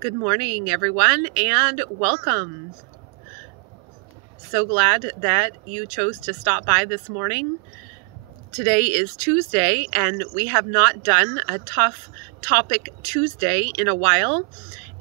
Good morning, everyone, and welcome. So glad that you chose to stop by this morning. Today is Tuesday, and we have not done a Tough Topic Tuesday in a while.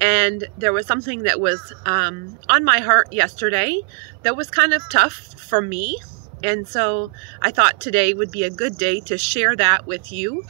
And there was something that was on my heart yesterday that was kind of tough for me. And so I thought today would be a good day to share that with you.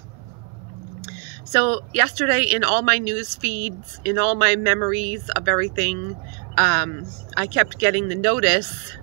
So yesterday, in all my news feeds, in all my memories of everything, I kept getting the notice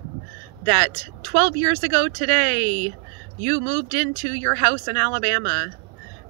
that 12 years ago today, you moved into your house in Alabama.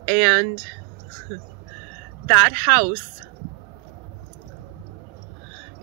And that house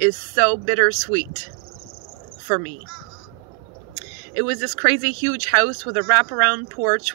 is so bittersweet for me. It was this crazy huge house with a wraparound porch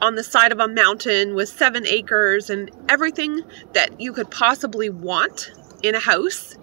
on the side of a mountain with 7 acres and everything that you could possibly want in a house.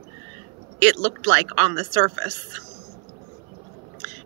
It looked like on the surface.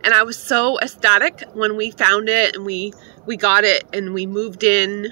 And I was so ecstatic when we found it and we got it and we moved in.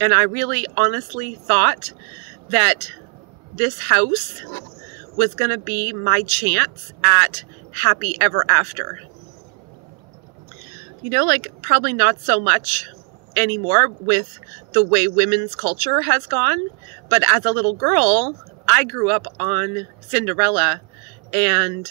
And I really honestly thought that this house was going to be my chance at happy ever after. You know, like probably not so much anymore with the way women's culture has gone, but as a little girl, I grew up on Cinderella and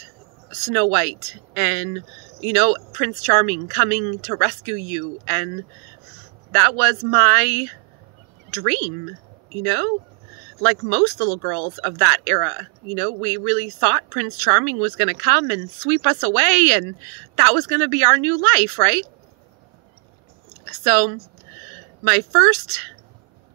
Snow White and, you know, Prince Charming coming to rescue you, and that was my dream, you know, like most little girls of that era. You know, we really thought Prince Charming was going to come and sweep us away, and that was going to be our new life, right? So my first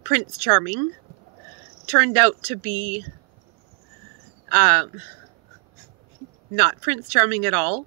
Prince Charming turned out to be not Prince Charming at all.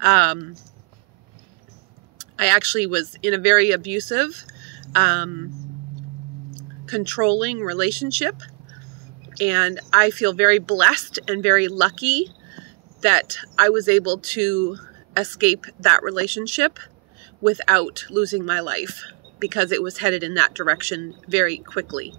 I actually was in a very abusive, controlling relationship, and I feel very blessed and very lucky that I was able to escape that relationship without losing my life, because it was headed in that direction very quickly.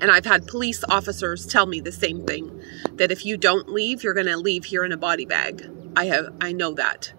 And I've had police officers tell me the same thing, that if you don't leave, you're going to leave here in a body bag. I know that.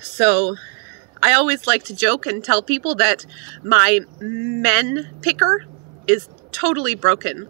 So I always like to joke and tell people that my men picker is totally broken.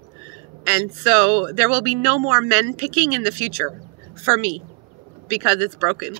And so there will be no more men picking in the future for me because it's broken.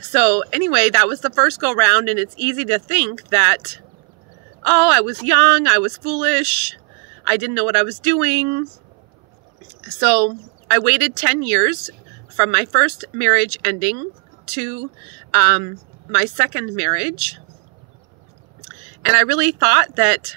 So anyway, that was the first go round, and it's easy to think that, oh, I was young, I was foolish, I didn't know what I was doing. So I waited 10 years from my first marriage ending to my second marriage. And I really thought that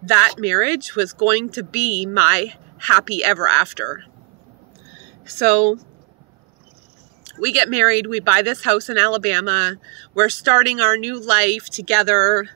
that marriage was going to be my happy ever after. So we get married, we buy this house in Alabama, we're starting our new life together,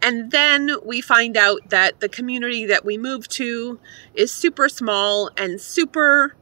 and then we find out that the community that we moved to is super small and super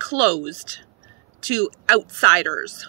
closed to outsiders.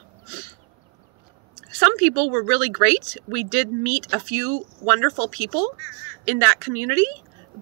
Some people were really great. We did meet a few wonderful people in that community,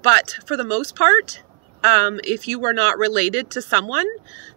but for the most part, if you were not related to someone,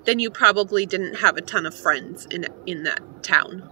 then you probably didn't have a ton of friends in that town.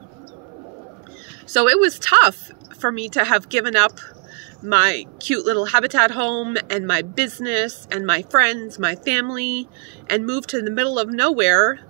So it was tough for me to have given up my cute little habitat home and my business and my friends, my family, and move to the middle of nowhere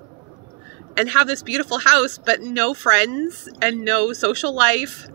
and have this beautiful house, but no friends and no social life,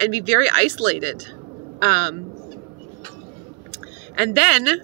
and be very isolated. And then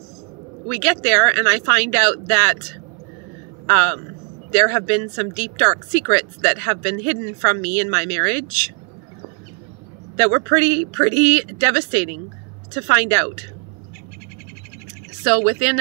we get there, and I find out that there have been some deep, dark secrets that have been hidden from me in my marriage that were pretty devastating to find out. So within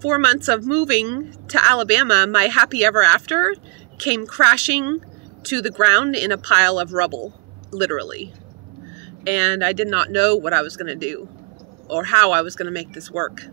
4 months of moving to Alabama, my happy ever after came crashing to the ground in a pile of rubble, literally. And I did not know what I was going to do or how I was going to make this work.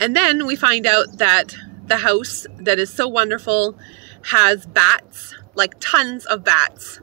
And then we find out that the house that is so wonderful has bats, like tons of bats,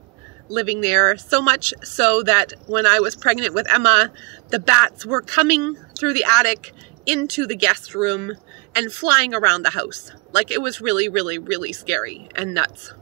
living there, so much so that when I was pregnant with Emma, the bats were coming through the attic into the guest room and flying around the house. Like, it was really, really, really scary and nuts.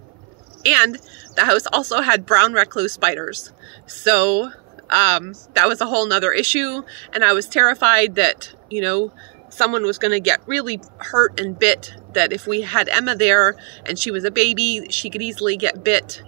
And the house also had brown recluse spiders. So that was a whole nother issue. And I was terrified that, you know, someone was going to get really hurt and bit, that if we had Emma there and she was a baby, she could easily get bit.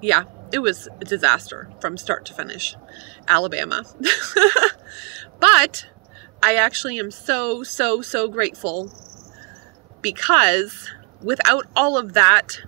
Yeah, it was a disaster from start to finish. Alabama. But I actually am so, so, so grateful, because without all of that,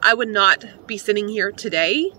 I would not be sitting here today,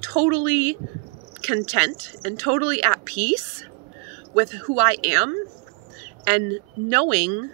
totally content and totally at peace with who I am, and knowing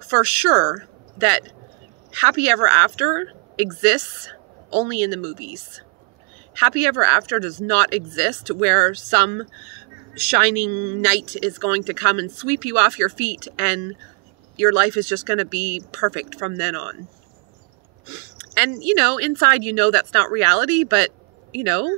for sure that happy ever after exists only in the movies. Happy ever after does not exist where some shining knight is going to come and sweep you off your feet and your life is just going to be perfect from then on. And, you know, inside you know that's not reality, but, you know,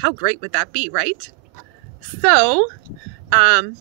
how great would that be, right? So, I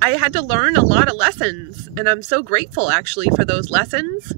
had to learn a lot of lessons, and I'm so grateful actually for those lessons,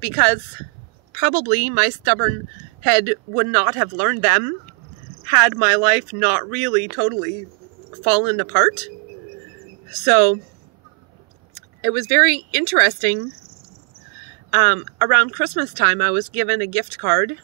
because probably my stubborn head would not have learned them had my life not really totally fallen apart. So it was very interesting. Around Christmas time, I was given a gift card,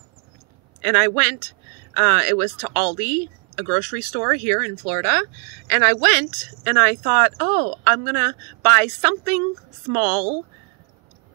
and I went, it was to Aldi, a grocery store here in Florida, and I went and I thought, oh, I'm gonna buy something small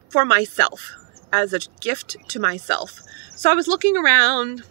for myself as a gift to myself. So I was looking around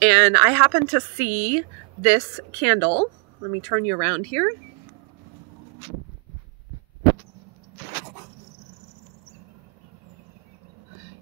and I happened to see this candle. Let me turn you around here.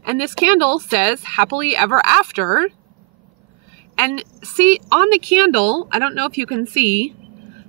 And this candle says happily ever after. And see, on the candle, I don't know if you can see,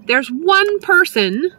there's one person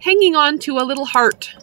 hanging on to a little heart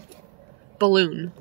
balloon.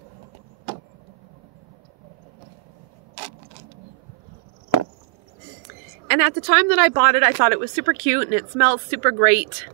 And at the time that I bought it, I thought it was super cute and it smells super great.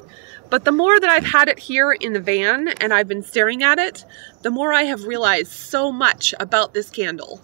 But the more that I've had it here in the van and I've been staring at it, the more I have realized so much about this candle.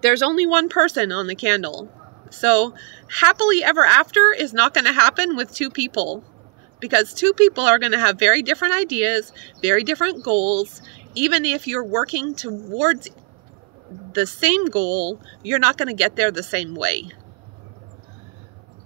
There's only one person on the candle. So happily ever after is not going to happen with two people, because two people are going to have very different ideas, very different goals. Even if you're working towards the same goal, you're not going to get there the same way.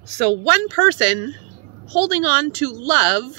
So one person holding on to love,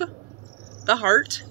the heart,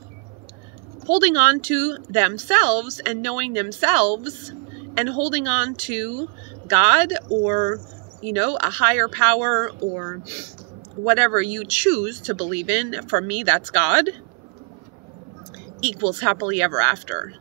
holding on to themselves and knowing themselves, and holding on to God, or, you know, a higher power, or whatever you choose to believe in. For me, that's God, equals happily ever after.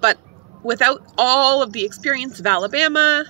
But without all of the experience of Alabama,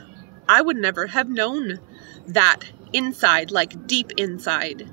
I would never have known that inside, like deep inside.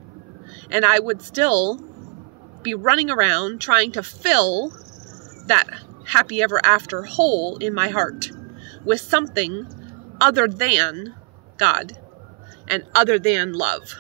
And I would still be running around trying to fill that happy ever after hole in my heart with something other than God and other than love.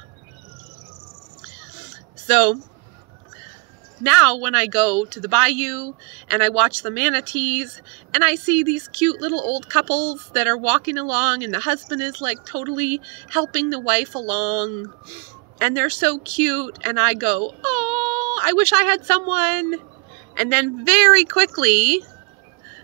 So now when I go to the bayou and I watch the manatees and I see these cute little old couples that are walking along, and the husband is like totally helping the wife along, and they're so cute, and I go, oh, I wish I had someone. And then very quickly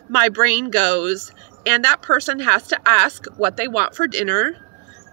my brain goes, and that person has to ask what they want for dinner,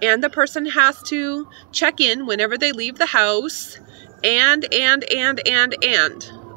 and the person has to check in whenever they leave the house, and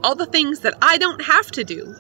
all the things that I don't have to do,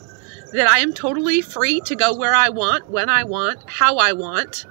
that I am totally free to go where I want, when I want, how I want,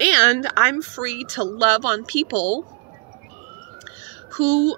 and I'm free to love on people who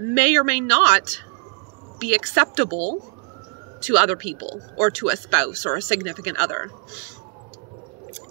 may or may not be acceptable to other people, or to a spouse or a significant other.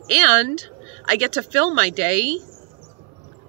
And I get to fill my day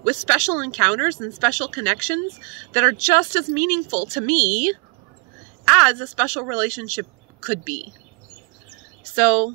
with special encounters and special connections that are just as meaningful to me as a special relationship could be. So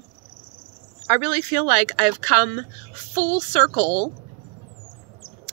I really feel like I've come full circle.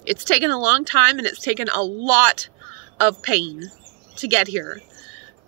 It's taken a long time and it's taken a lot of pain to get here.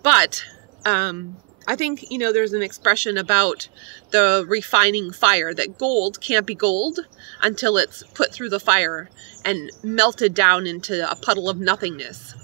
But I think, there's an expression about the refining fire, that gold can't be gold until it's put through the fire and melted down into a puddle of nothingness.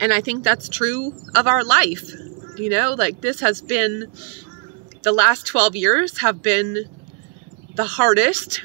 And I think that's true of our life. This has been, the last 12 years have been the hardest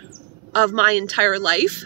of my entire life.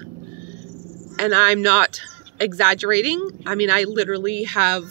And I'm not exaggerating. I mean, I literally have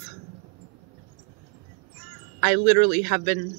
been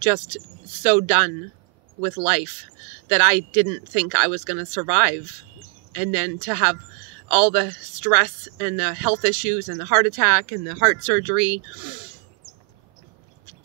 just so done with life that I didn't think I was going to survive. And then to have all the stress and the health issues and the heart attack and the heart surgery,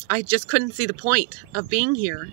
I just couldn't see the point of being here.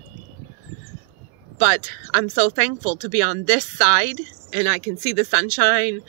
But I'm so thankful to be on this side, and I can see the sunshine,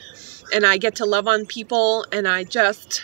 and I get to love on people, and I just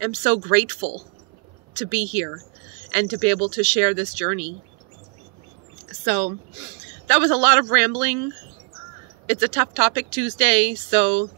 am so grateful to be here and to be able to share this journey. So that was a lot of rambling. It's a tough topic Tuesday, so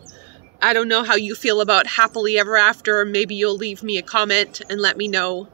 I don't know how you feel about happily ever after. Maybe you'll leave me a comment and let me know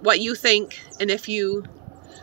what you think, and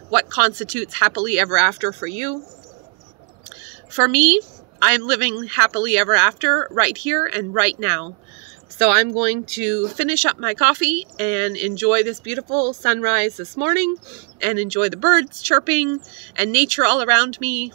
what constitutes happily ever after for you. For me, I'm living happily ever after right here and right now. So I'm going to finish up my coffee and enjoy this beautiful sunrise this morning and enjoy the birds chirping and nature all around me.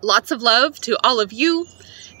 Lots of love to all of you,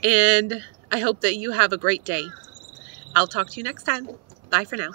and I hope that you have a great day. I'll talk to you next time. Bye for now.